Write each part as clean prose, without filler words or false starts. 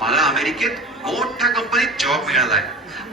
मला अमेरिकेत मोठ्या कंपनीत जॉब मिळालाय.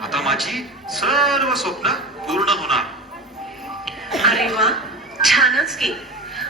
आता माझी सर्व स्वप्न पूर्ण होणार. अरे वा, छानच की.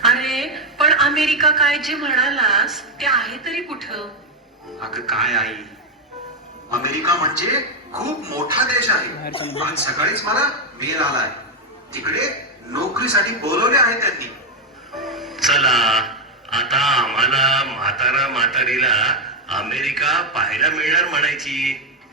अरे पण अमेरिका काय जे म्हणालास ते आहे तरी कुठं? अगं काय आई, अमेरिका म्हणजे खूप मोठा देश आहे. आज सकाळीच मला मेल आलाय. तिकडे नोकरीसाठी बोलवले आहे त्यांनी. चला आता आम्हाला म्हातारा म्हातारीला अमेरिका पाहायला मिळणार म्हणायची.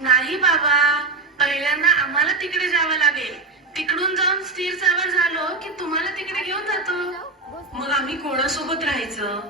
नाही बाबा, पहिल्यांदा आम्हाला तिकडे जावं लागेल. तिकडून जाऊन स्थिर सावर झालो की तुम्हाला तिकडे घेऊन जातो. मग आम्ही कोणासोबत राहायचं?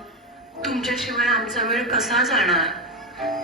तुमच्याशिवाय आमचा वेळ कसा जाणार?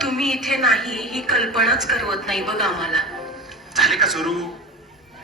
तुम्ही इथे नाही ही कल्पनाच करवत नाही बघ आम्हाला. झाले का सुरू?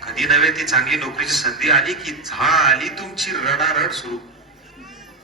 कधी नव्हे ती चांगली नोकरीची संधी आली की झाली तुमची रडारड सुरू.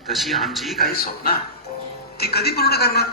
तशी आमची काही स्वप्न ती कधी पूर्ण करणार?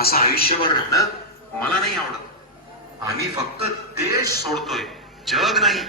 असं आयुष्यभर राहणं मला नाही आवडत. आम्ही फक्त देश सोडतोय, जग नाही.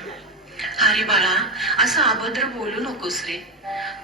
अरे बाळा, असं अभद्र बोलू नकोस रे.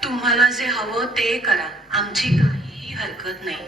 तुम्हाला जे हवं ते करा, आमची काही हरकत नाही.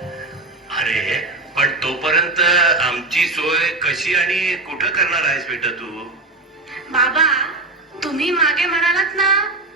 अरे पण तोपर्यंत आमची सोय कशी आणि कुठं करणार आहेस बेटा तू? बाबा, तुम्ही मागे म्हणालात ना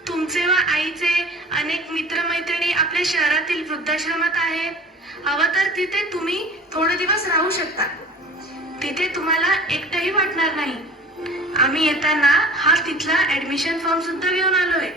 तुमचे व आईचे अनेक मित्रमैत्रिणी आपल्या शहरातील वृद्धाश्रमात आहेत. हवं तर तिथे तुम्ही थोडे दिवस राहू शकता. तिथे तुम्हाला एकटंही वाटणार नाही. आम्ही येताना हा तिथला ऍडमिशन फॉर्म सुद्धा घेऊन आलोय.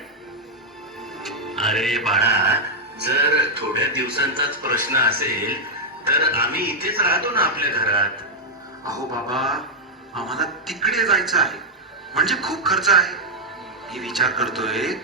अरे बाळा, जर थोड्या दिवसांचाच प्रश्न असेल तर आम्ही इथेच राहतो ना आपल्या घरात. अहो बाबा, आम्हाला तिकडे जायचं आहे म्हणजे खूप खर्च आहे. मी विचार करतोय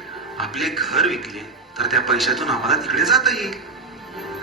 आपले घर विकले तर त्या पैशातून आम्हाला तिकडे जाता येईल.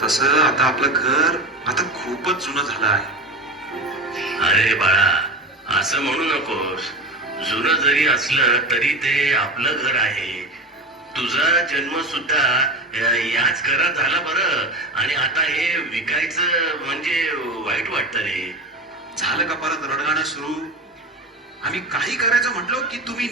तसं आता आपलं घर आता खूपच जुनं झालं आहे. अरे बाळा, असं म्हणू नकोस. जुनं जरी असलं तरी ते आपलं घर आहे. तुझा जन्म सुद्धा याच घरात झाला बरं, आणि आता हे विकायचं म्हणजे वाईट वाटतं रे. झालं का परत रडगाणं सुरू? आम्ही काही करायचं म्हटलो की तुम्ही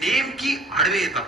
नेमकी आडवे येता.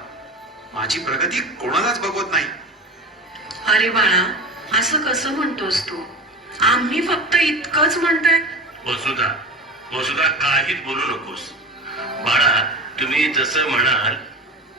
माझी प्रगती कोणालाच बघवत नाही. अरे बाळा, असं कसं म्हणतोस तू? आम्ही फक्त इतकंच म्हणतोय. वसुधा काहीच बोलू नकोस. बाळा, तुम्ही जसं म्हणाल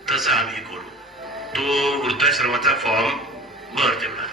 तसं आम्ही करू. तो वृद्धाश्रमाचा फॉर्म भर तेवढा.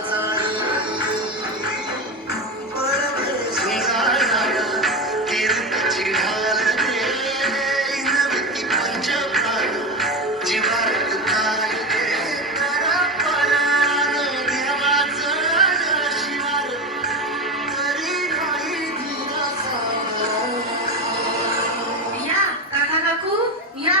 या काका काकू या.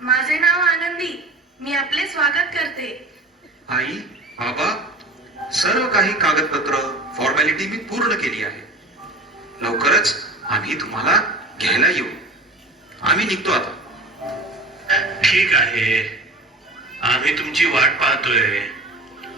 माझे नाव आनंदी. मी आपले स्वागत करते. आई, बाबा, सर्व काही कागदपत्र फॉर्मॅलिटी मी पूर्ण केली आहे. लवकरच आम्ही तुम्हाला घ्यायला येऊ. आम्ही निघतो आता. ठीक आहे, आम्ही तुमची वाट पाहतोय.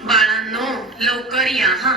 बाळांनो, लवकर या हा.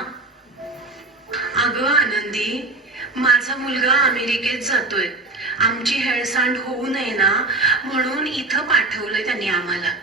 अगं आनंदी, माझा मुलगा अमेरिकेत जातोय. आमची हेळसांड होऊ नये ना म्हणून इथं पाठवलंय त्यांनी आम्हाला.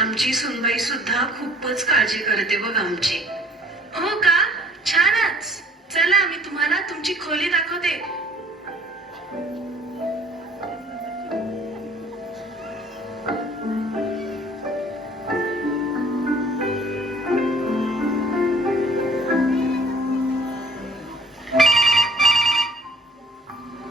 आमची सुनबाई सुद्धा खूपच काळजी करते बघ आमची. हो का? छानच. चला मी तुम्हाला तुमची खोली दाखवते.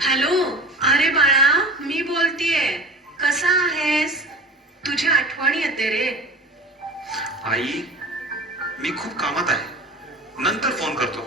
हॅलो. अरे बाळा, मी बोलतीये. कसा आहेस? तुझी आठवण येते रे. आई, मी खूप कामात आहे, नंतर फोन करतो.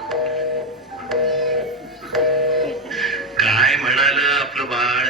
काय म्हणाल आपलं बाळ?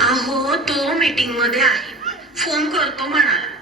अहो, तो मीटिंग मध्ये आहे, फोन करतो म्हणाला.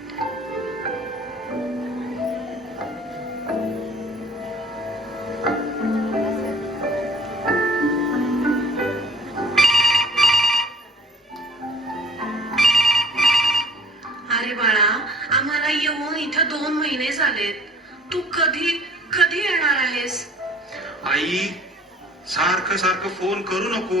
सारखं सारखं फोन करू नको.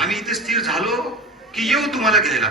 आम्ही इथे स्थिर झालो की येऊ तुम्हाला घ्यायला.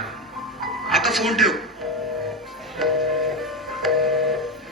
आता फोन ठेव.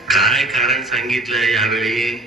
काय कारण सांगितलंय यावेळी?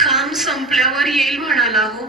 काम संपल्यावर येईल म्हणाला हो.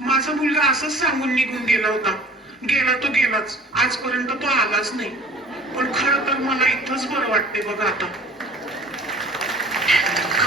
माझा मुलगा असंच सांगून निघून गेला होता. गेला तो गेलाच, आजपर्यंत तो आलाच नाही. पण खरं तर मला इथंच बरं वाटते बघा आता.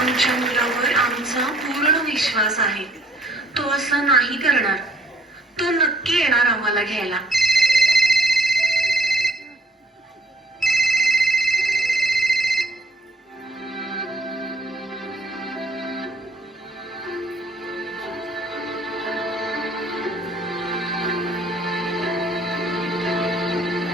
आमच्या मुलावर आमचा पूर्ण विश्वास आहे. तो असं नाही करणार. तो नक्की येणार आम्हाला घ्यायला.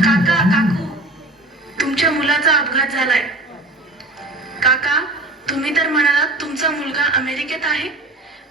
काका काकू, तुमच्या मुलाचा अपघात झालाय. काका, तुम्ही तर म्हणालात तुमचा मुलगा अमेरिकेत आहे,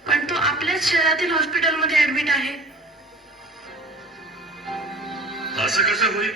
पण तो आपल्याच शहरातील हॉस्पिटलमध्ये ऍडमिट आहे. असं कसं होईल?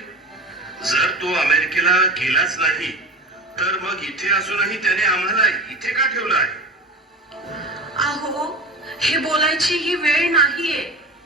जर तो अमेरिकेला गेलाच नाही तर मग इथे असूनही त्याने आम्हाला इथे का ठेवलं आहे? अहो, हे बोलायची ही वेळ नाहीये.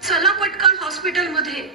चला पटकन हॉस्पिटलमध्ये.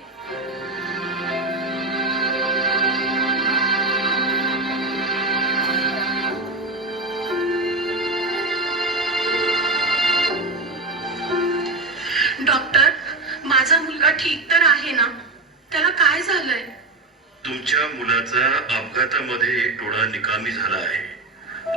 डॉक्टर, माझा मुलगा ठीक तर आहे ना? त्याला काय झालंय? तुमच्या मुलाचा अपघातामध्ये डोळा निकामी झाला आहे.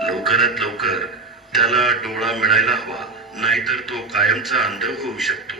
लवकरात लवकर त्याला डोळा मिळायला हवा, नाहीतर तो कायमचा अंध होऊ शकतो.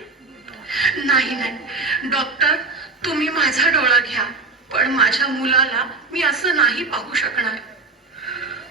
नाही नाही डॉक्टर, तुम्ही माझा डोळा घ्या. पण माझ्या मुलाला मी असं नाही पाहू शकणार.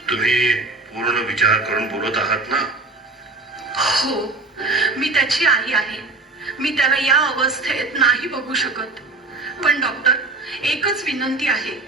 तुम्ही पूर्ण विचार करून बोलत आहात ना? हो, मी त्याची आई आहे. मी त्याला या अवस्थेत नाही बघू शकत. पण डॉक्टर, एकच विनंती आहे.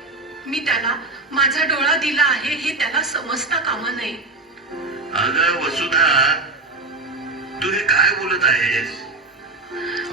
मी त्याला माझा डोळा दिला आहे हे त्याला समजता कामा नये. अगं वसुधा, तू हे काय बोलत आहेस?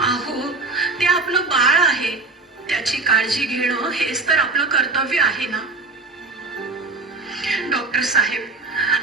अहो, ते आपलं बाळ आहे. त्याची काळजी घेणं हेच तर आपलं कर्तव्य आहे ना. डॉक्टर साहेब,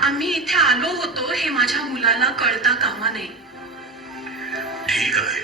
आम्ही इथे आलो होतो हे माझ्या मुलाला कळता कामा नये. ठीक आहे,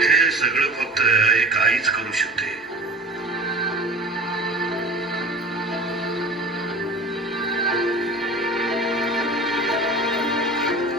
हे सगळं फक्त एक आईच करू शकते.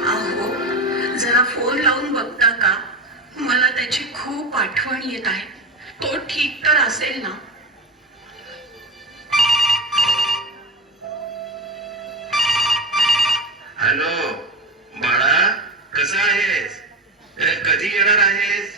अहो, जरा फोन लावून बघता का? मला त्याची खूप आठवण येत आहे. तो ठीक तर असेल ना? हॅलो बाळा, कसा आहेस? कधी येणार आहेस?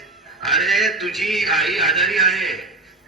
अरे तुझी आई आजारी आहे,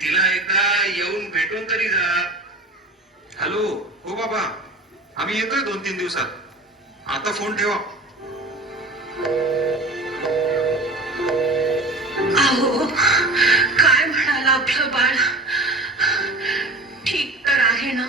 तिला एकदा येऊन भेटून तरी जा. हॅलो. हो बाबा, आम्ही येतोय 2-3 दिवसात. आता फोन ठेवा. अहो, काय म्हणाला आपलं बाळ? ठीक तर आहे ना?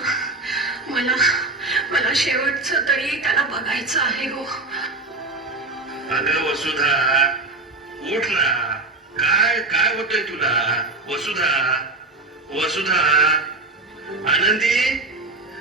मला शेवटचं तरी त्याला बघायचं आहे हो. अगं वसुधा, उठ ना. काय काय होतंय तुला? वसुधा, वसुधा, आनंदी,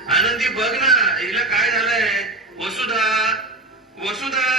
आनंदी बघ ना, हिला काय झालंय? वसुधा, वसुधा.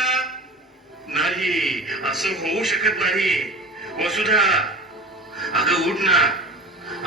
नाही, असं होऊ शकत नाही. वसुधा, अगं उठ ना.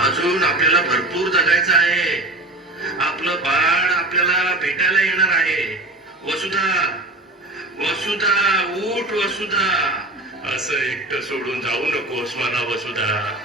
अजून आपल्याला भरपूर जगायचं आहे. आपलं बाळ आपल्याला भेटायला येणार आहे. वसुधा, वसुधा, उठ वसुधा. असं एकटं सोडून जाऊ नकोस मला वसुधा.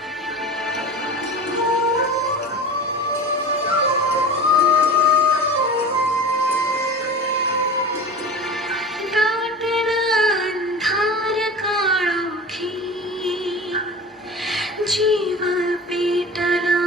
जीव पेटला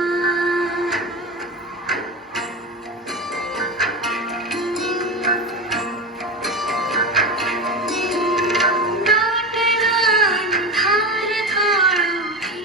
दाटला अंधार काळोखी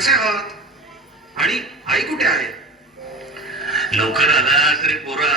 कसे आहात? आणि आई कुठे आहे? लवकर आलास रे पोरा.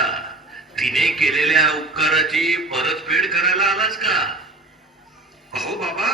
तिने केलेल्या उपकाराची परतफेड करायला आलास का? अहो बाबा,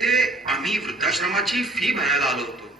ते आम्ही वृद्धाश्रमाची फी भरायला आलो होतो.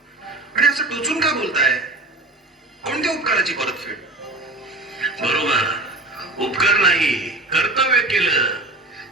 आणि असं टोचून का बोलताय? कोणत्या उपकाराची परतफेड? बरोबर, उपकार नाही, कर्तव्य केलं.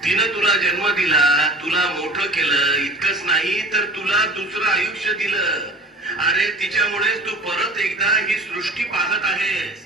तिनं तुला जन्म दिला, तुला मोठं केलं. इतकंच नाही तर तुला दुसरं आयुष्य दिलं. अरे तिच्यामुळेच तू परत एकदा ही सृष्टी पाहत आहेस.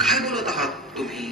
काय बोलत आहात तुम्ही?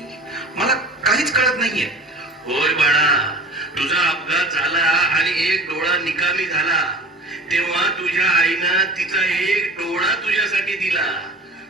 मला काहीच कळत नाहीये. होय बाळा, तुझा अपघात झाला आणि एक डोळा निकामी झाला तेव्हा तुझ्या आईनं तिचा एक डोळा तुझ्यासाठी दिला.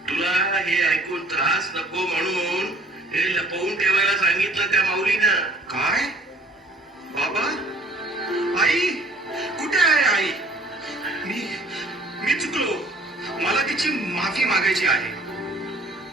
तुला हे ऐकून त्रास नको म्हणून हे लपवून ठेवायला सांगितलं त्या माऊलीनं. काय? बाबा, आई कुठे आहे? आई, मी चुकलो. मला तिची माफी मागायची आहे.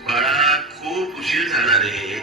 बाळा, खूप उशीर झाला रे.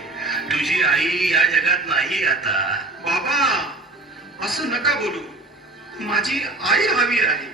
तुझी आई या जगात नाही आता. बाबा, असं नका बोलू. माझी आई हवी आहे.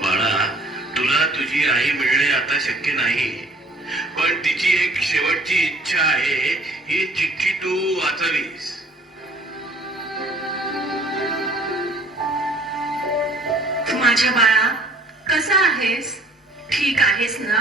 बाळा, तुला तुझी आई मिळणे आता शक्य नाही, पण तिची एक शेवटची इच्छा आहे. ही चिठ्ठी तू वाचावीस. माझ्या बाळा, कसा आहेस? ठीक आहेस ना?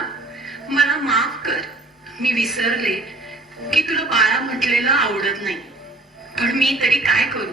मला माफ कर, मी विसरले की तुला बाळा म्हटलेलं आवडत नाही. पण मी तरी काय करू,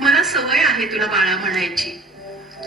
मला सवय आहे तुला बाळा म्हणायची.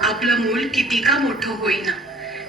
आपलं मूल किती का मोठं होईना,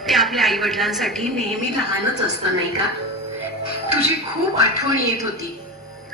ते आपल्या आई वडिलांसाठी नेहमी लहानच असतं, नाही का? तुझी खूप आठवण येत होती.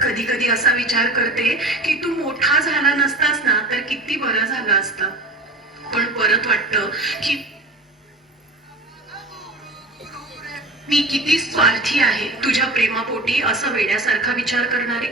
कधी कधी असा विचार करते की तू मोठा झाला नसतास ना तर किती बरं झालं असतं. पण परत वाटतं की मी किती स्वार्थी आहे तुझ्या प्रेमापोटी असं वेड्यासारखा विचार करणारे.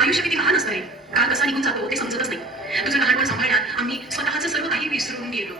आयुष्य किती लहान असतं रे, काळ कसा निघून जातो ते समजतच नाही. तुझं लहानपण सांभाळण्यात आम्ही स्वतःचं सर्व काही विसरून गेलो.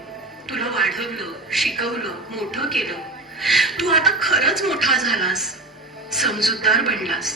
तुला वाढवलं, शिकवलं, मोठं केलं. तू आता खरंच मोठा झालास, समजूतदार बनलास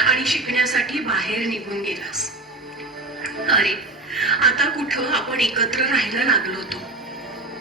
आणि शिकण्यासाठी बाहेर निघून गेलास. अरे, आता कुठं आपण एकत्र राहायला लागलो होतो.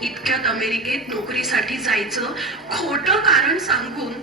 इतक्यात अमेरिकेत नोकरीसाठी जायचं खोटं कारण सांगून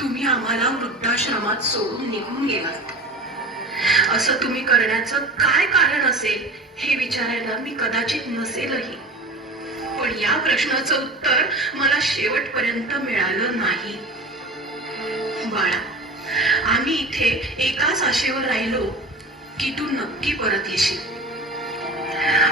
तुम्ही आम्हाला वृद्धाश्रमात सोडून निघून गेलात. असं तुम्ही करण्याचं काय कारण असेल हे विचारायला मी कदाचित नसेलही. पण या प्रश्नाचं उत्तर मला शेवटपर्यंत मिळालं नाही. बाळा, आम्ही इथे एकाच आशेवर राहिलो की तू नक्की परत येशील.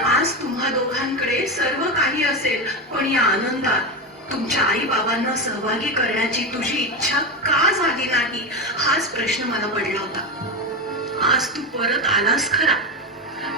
आज तुम्हा दोघांकडे सर्व काही असेल, पण या आनंदात तुमच्या आई बाबांना सहभागी करण्याची तुझी इच्छा का झाली नाही हाच प्रश्न मला पडला होता. आज तू परत आलास खरा,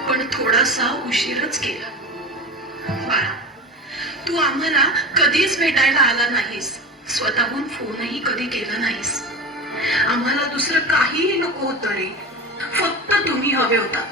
पण थोडासा उशीरच केला. बाळा, तू आम्हाला कधीच भेटायला आला नाहीस, स्वतःहून फोनही कधी केला नाहीस. आम्हाला दुसरं काहीही नको होतं रे, फक्त तुम्ही हवे होता.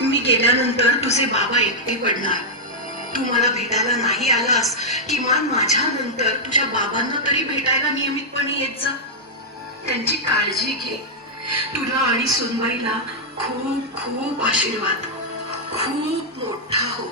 मी गेल्यानंतर तुझे बाबा एकटे पडणार. तू मला भेटायला नाही आलास, किमान माझ्या नंतर तुझ्या बाबांना तरी भेटायला नियमितपणे येत जा. त्यांची काळजी घे. तुला आणि सुनबाईला खूप खूप आशीर्वाद. खूप मोठा हो.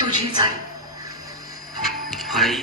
तुझीच आई. आई,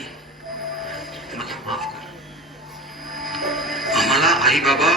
मला माफ कर. आम्हाला आई बाबा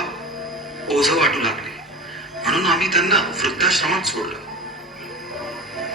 ओझं वाटू लागले म्हणून आम्ही त्यांना वृद्धाश्रमात सोडलं.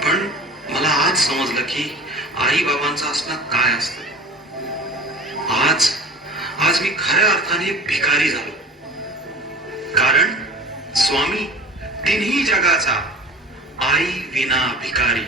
पण मला आज समजलं की आई बाबांचं असणं काय असतं. आज मी खऱ्या अर्थाने भिकारी झालो. कारण स्वामी तिन्ही जगाचा आई विना भिकारी.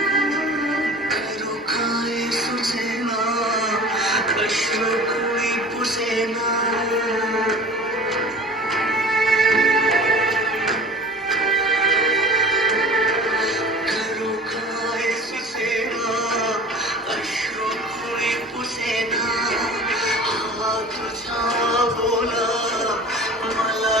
मला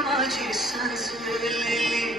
माझी सजलेली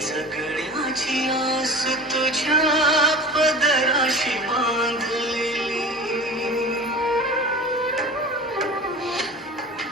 जगण्याची आस तुझ्या पदराशी बांधलेली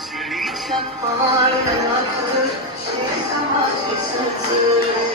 चिडीच्या पाळण्यात शेत माझी सजलेली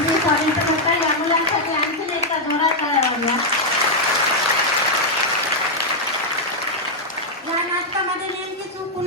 मी स्वागत करता या मुलांसाठी आणखीन एकदा जोरात टाळ्या वाजवा. या नाटकामध्ये नेमकी चूक